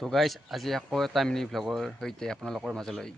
তো গাইজ আজি আকৌ এটা মিনি ব্লগৰ সৈতে আপোনালোকৰ মাজলৈ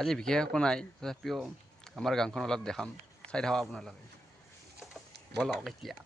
আজি বিশেষ একো নাই, তথাপিও আমাৰ গাঁওখন অলপ দেখাম, চাই থাকক আপোনালোকে। বলক এতিয়া।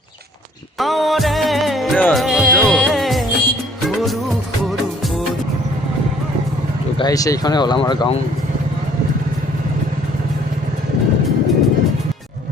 তো গাইজ এইখনে হ'ল আমাৰ গাঁও।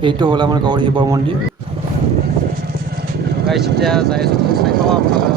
এইটো হ'ল আমাৰ গাঁৱৰ শিৱ মন্দিৰ। গাইজ এতিয়া যাই আছোঁ, চাই থাকক আপোনালোকে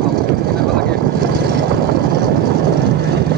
কেনেকুৱা লাগে।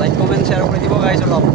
লাইক কমেণ্ট শ্বেয়াৰ কৰি দিব গাইজ অলপ।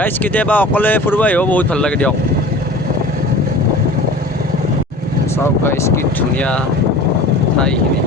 গাইজ কেতিয়াবা অকলে ফুৰিব আহিব বহুত ভাল লাগে দিয়ক। চাওক গাইজ কি ধুনীয়া ঠাইখিনি।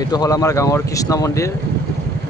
এইটো হ'ল আমাৰ গাঁৱৰ কৃষ্ণ মন্দিৰ।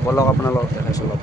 বলক আপোনালোকক দেখাইছোঁ অলপ।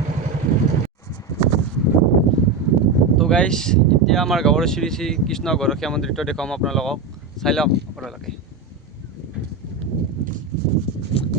তো গাইজ এতিয়া আমাৰ গাঁৱৰ শ্ৰী শ্ৰী কৃষ্ণ গৰখীয়া মন্দিৰটো দেখুৱাম আপোনালোকক, চাই লওক আপোনালোকে।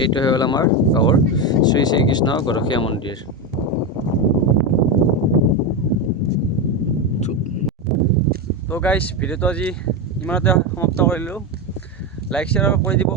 এইটো হৈ গ'ল আমাৰ গাঁৱৰ শ্ৰী শ্ৰী কৃষ্ণ গৰখীয়া মন্দিৰ। তো গাইজ ভিডিঅ'টো আজি ইমানতে সমাপ্ত কৰিলোঁ। লাইক শ্বেয়াৰ কৰি দিব।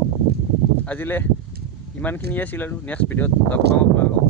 আজিলৈ ইমানখিনিয়ে আছিল আৰু নেক্সট ভিডিঅ'ত লগ পাম আপোনালোকক।